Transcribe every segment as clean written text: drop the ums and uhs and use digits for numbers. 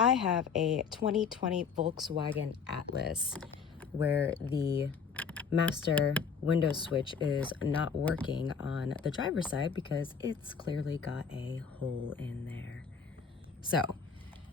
I have a 2020 Volkswagen Atlas where the master window switch is not working on the driver's side because it's clearly got a hole in there. So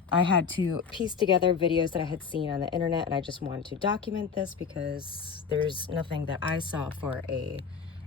I had to piece together videos that I had seen on the internet, and I just wanted to document this because there's nothing that I saw for a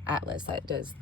Atlas that does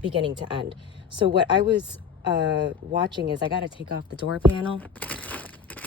beginning to end. So what I was watching is I got to take off the door panel,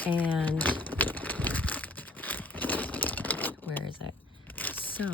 and where is it? So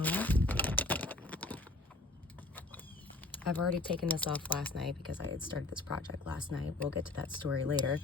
I've already taken this off last night because I had started this project last night. We'll get to that story later,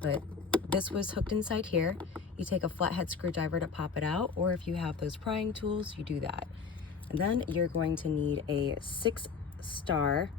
but this was hooked inside here. You take a flathead screwdriver to pop it out, or if you have those prying tools, you do that. And then you're going to need a 6-star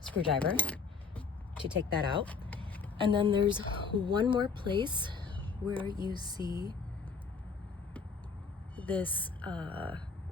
screwdriver to take that out. And then there's one more place where you see this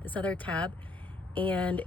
this other tab, and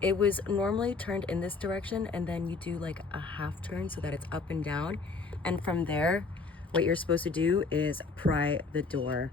it was normally turned in this direction, and then you do like a half turn so that it's up and down, and from there what you're supposed to do is pry the door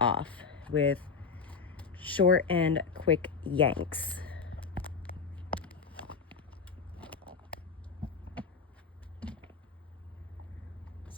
off with short and quick yanks.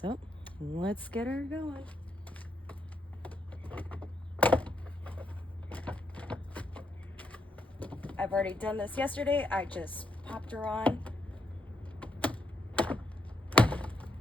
So let's get her going. I've already done this yesterday. I just popped her on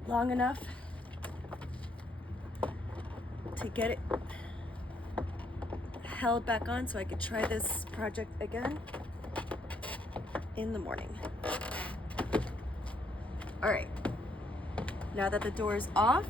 long enough to get it held back on so I could try this project again in the morning. All right, now that the door is off,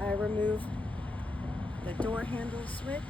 I remove the door handle switch.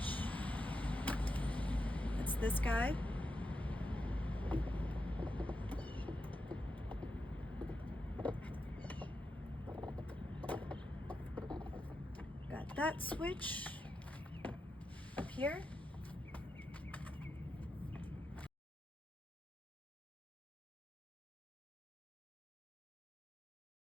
It's this guy. Got that switch up here.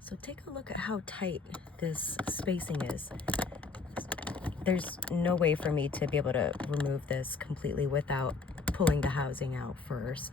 So take a look at how tight this spacing is. There's no way for me to be able to remove this completely without pulling the housing out first.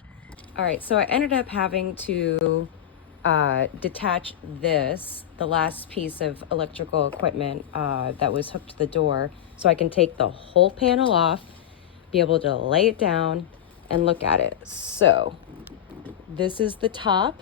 All right, so I ended up having to detach this, the last piece of electrical equipment that was hooked to the door, so I can take the whole panel off, be able to lay it down and look at it. So this is the top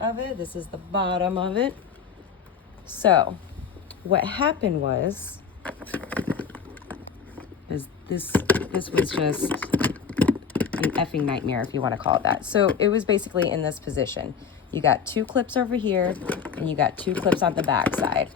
of it, this is the bottom of it. So what happened was this was just an effing nightmare, if you want to call it that. So it was basically in this position. You got 2 clips over here and you got 2 clips on the back side.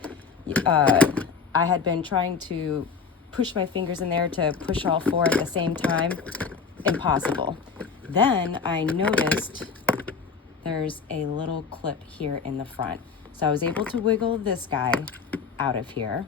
I had been trying to push my fingers in there to push all 4 at the same time. Impossible. Then I noticed there's a little clip here in the front. So I was able to wiggle this guy out of here.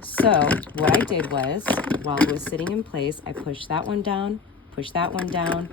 So what I did was, while it was sitting in place, I pushed that one down, pushed that one down,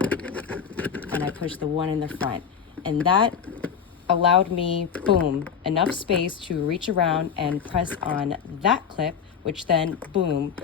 and I pushed the one in the front. And that allowed me, boom, enough space to reach around and press on that clip, which then, boom,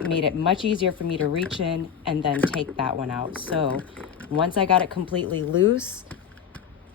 made it much easier for me to reach in and then take that one out. So once I got it completely loose,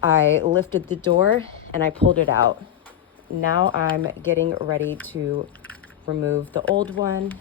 I lifted the door and I pulled it out. Now I'm getting ready to remove the old one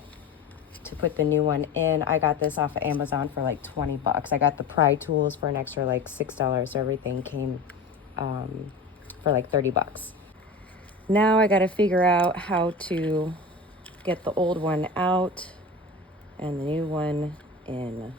to put the new one in. I got this off of Amazon for like 20 bucks. I got the Pry Tools for an extra like $6, so everything came for like 30 bucks. Now I got to figure out how to get the old one out and the new one in.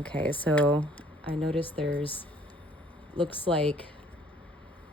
Okay, so I noticed looks like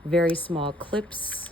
very small clips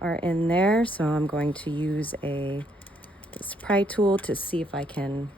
are in there, so I'm going to use this pry tool to see if I can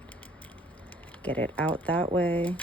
get it out that way.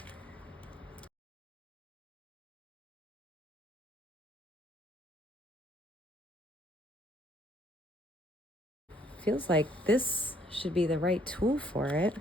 feels like this should be the right tool for it,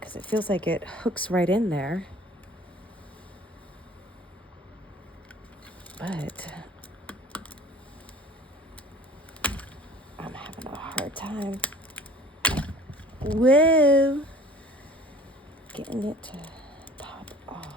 because it feels like it hooks right in there. But I'm having a hard time. Whoa! Getting it to pop off.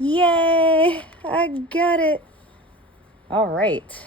Yay! I got it. All right.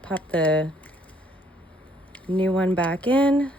Pop the new one back in.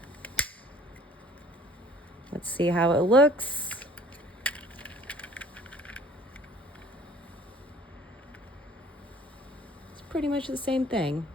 Let's see how it looks. It's pretty much the same thing.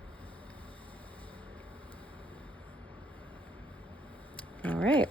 All right.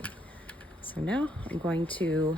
So now I'm going to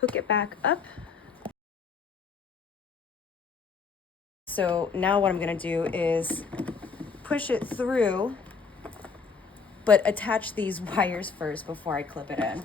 hook it back up. So now what I'm gonna do is push it through, but attach these wires first before I clip it in.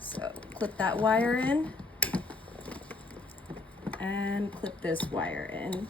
So clip that wire in and clip this wire in.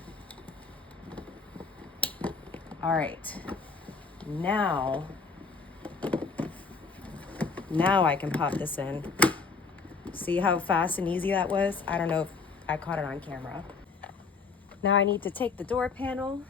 All right, now I can pop this in. See how fast and easy that was? I don't know if I caught it on camera. Now I need to take the door panel,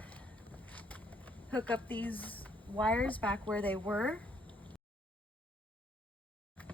hook up these wires back where they were. I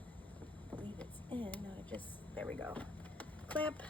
believe it's in, now I just, there we go. Clamp.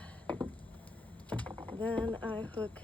Then I hook,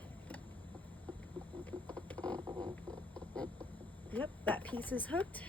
yep, that piece is hooked.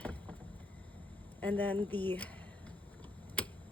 And then the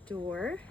door.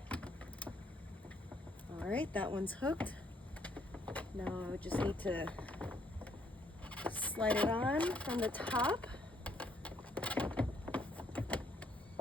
All right, that one's hooked. Now I just need to slide it on from the top.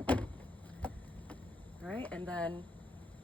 All right, and then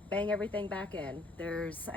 bang everything back in. There's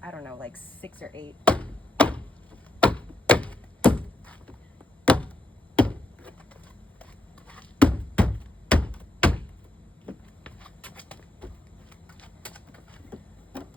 I don't know, like 6 or 8.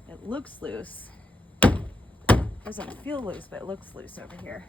It looks loose. Doesn't feel loose, but it looks loose over here.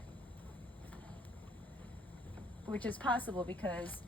Which is possible because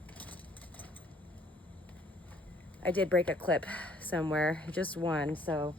I did break a clip somewhere, just one, so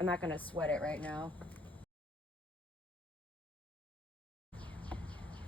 I'm not gonna sweat it right now.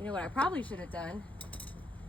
You know what I probably should have done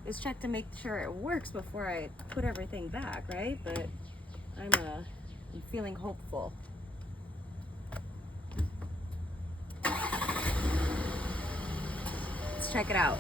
is check to make sure it works before I put everything back, right? But I'm feeling hopeful. Let's check it out.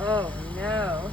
Oh no.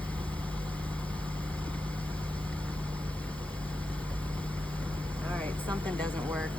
All right, something doesn't work.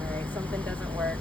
All right, something doesn't work.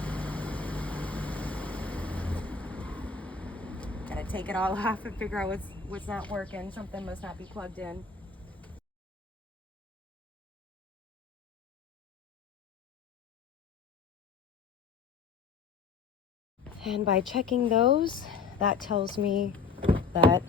Gotta take it all off and figure out what's not working. Something must not be plugged in. And by checking those, that tells me that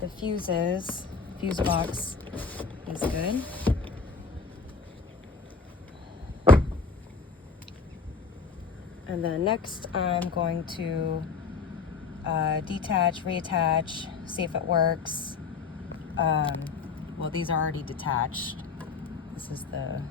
the fuse box is good. And then next I'm going to detach, reattach, see if it works. Well, these are already detached. This is the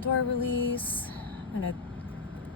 door release. I'm gonna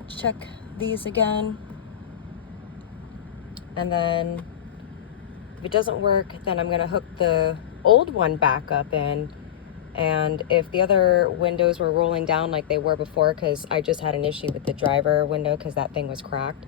check these again. And then if it doesn't work, then I'm gonna hook the old one back up in. And if the other windows were rolling down like they were before, because I just had an issue with the driver window because that thing was cracked.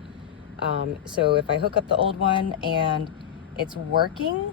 So if I hook up the old one and it's working,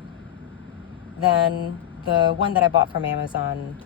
then the one that I bought from Amazon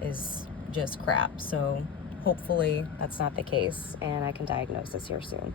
is just crap. So hopefully that's not the case and I can diagnose this here soon.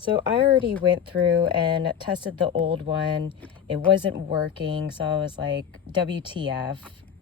So I already went through and tested the old one. It wasn't working, so I was like, WTF.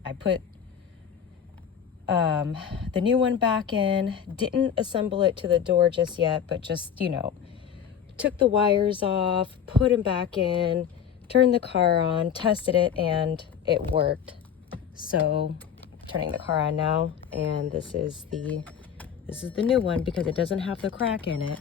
I put the new one back in, didn't assemble it to the door just yet, but just, you know, took the wires off, put them back in, turned the car on, tested it, and it worked. So turning the car on now, and this is the new one because it doesn't have the crack in it,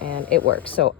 and it works. So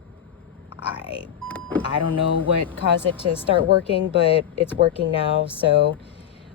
I don't know what caused it to start working, but it's working now. So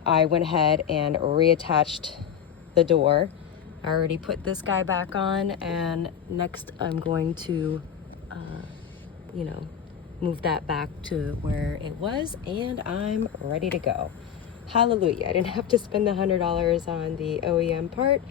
I went ahead and reattached the door. I already put this guy back on, and next I'm going to you know, move that back to where it was, and I'm ready to go. Hallelujah. I didn't have to spend the $100 on the OEM part.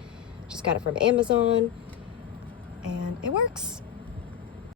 Just got it from Amazon, and it works.